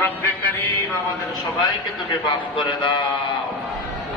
রব্বে করিম আমাদের সবাইকে তুমি মাফ করে দাও।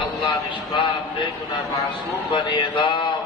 আল্লাহ নিষ্পাপ বেগুনাহ মাসুম বানিয়ে দাও।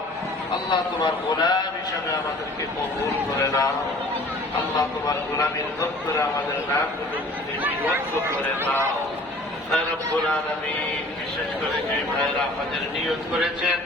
আল্লাহ তোমার গোলাম হিসাবে আমাদেরকে কবুল করে নাও। আল্লাহ তোমার গোলামীর দপ্তরে আমাদের নামগুলো বিবদ্ধ করে দাও। রব্বুল আলামিন, বিশেষ করে যে ভাইরা আমাদের নিয়ত করেছেন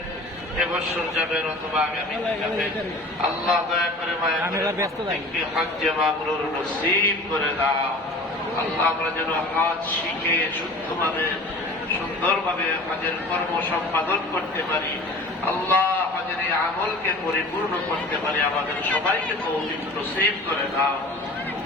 এবছর যাবেন অথবা আগামী যাবেন, আল্লাহ দয়া করে মায়া করে হজ্জে মাবরুর নসিব করে দাও। আল্লাহ আমরা যেন হজ শিখে শুদ্ধভাবে সুন্দরভাবে হজের কর্ম সম্পাদন করতে পারি। আল্লাহ হজের এই আমলকে পরিপূর্ণ করতে পারি। আমাদের সবাইকে তৌফিক নসিব করে দাও।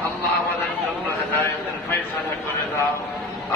আল্লাহ আমাদের জন্য হেদায়েতের ফয়সালা করে দাও।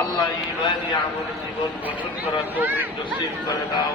আল্লাহ ইমানি আমল জীবন গঠন করার তৌফিক নসিব করে দাও।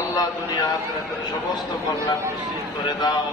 আল্লাহ দুনিয়া আখিরাতের সমস্ত কল্যাণ নসিব করে দাও।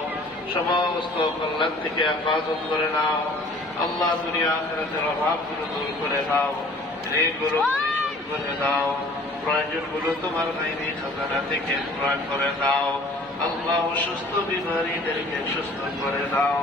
সমস্ত কল্যাণ থেকে হেফাজত করে নাও। আল্লাহ দুনিয়া আখিরাতের অভাবগুলো দূর করে দাও। ঋণগুলো পরিশোধ করে দাও। প্রয়োজনগুলো তোমার গাইবী খাজানা থেকে পূরণ করে দাও। আল্লাহ অসুস্থ বিমারীদেরকে সুস্থ করে দাও।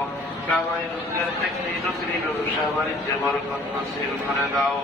কামাই রোজগার চাকরি নকরি ব্যবসা বাণিজ্যে বরকত নসিব করে দাও।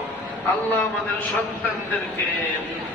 আল্লাহ আমাদের সন্তানদেরকে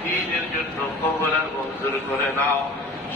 দ্বীনের জন্য কবুল মঞ্জুর করে নাও।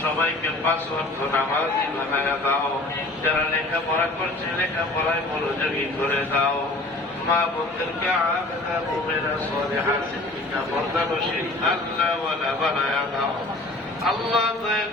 সবাইকে পাঁচ ওয়াক্ত নামাজি বানায়া দাও। যারা লেখাপড়া করছে লেখাপড়ায় মনোযোগী করে দাও। মা বোনদেরকে আবেদা মুমিনা সালিহা সিদ্দিকা পর্দানশীল আল্লাহ ওয়ালা বানায়া দাও। আল্লাহ দয়া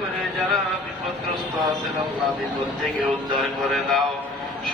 করে যারা বিপদগ্রস্ত আছেন আল্লাহ বিপদ থেকে উদ্ধার করে দাও।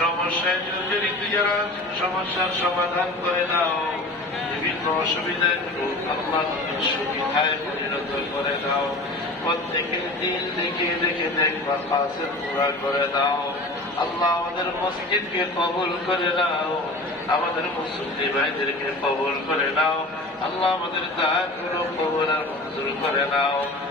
সমস্যায় জর্জরিত যারা সমস্যার সমাধান করে দাও। বিভিন্ন অসুবিধায় আল্লাহ সুবিধায় পরিণত করে দাও। প্রত্যেকের দিন দেখে দেখবা কাছে পুরা করে দাও। আল্লাহ আমাদের মসজিদকে কবুল করে দাও। আমাদের মুসল্লি ভাইদেরকে কবুল করে নাও। আল্লাহ আমাদের দায়গুলো কবুল আর মঞ্জুর করে নাও।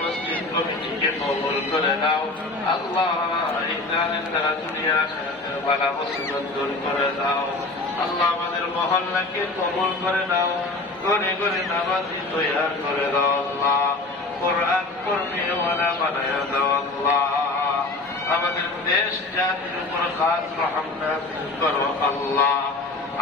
মসজিদ কমিটিকে কবুল করে নাও। আল্লাহ ইসলামের দ্বারা দুনিয়া আখিরাতের বালা মুসিবত দূর করে দাও। আল্লাহ আমাদের মহল্লাকে কবুল করে নাও। গনে গনে নামাজি তৈয়ার করে দাও। আল্লাহ কোরআন কর্মীওয়ালা বানায়া দাও। আল্লাহ আমাদের দেশ জাতির উপর খাস রহম নাযিল করো।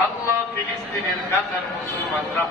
আল্লাহ ফিলিস্তিনের গাজার মুসলমানরা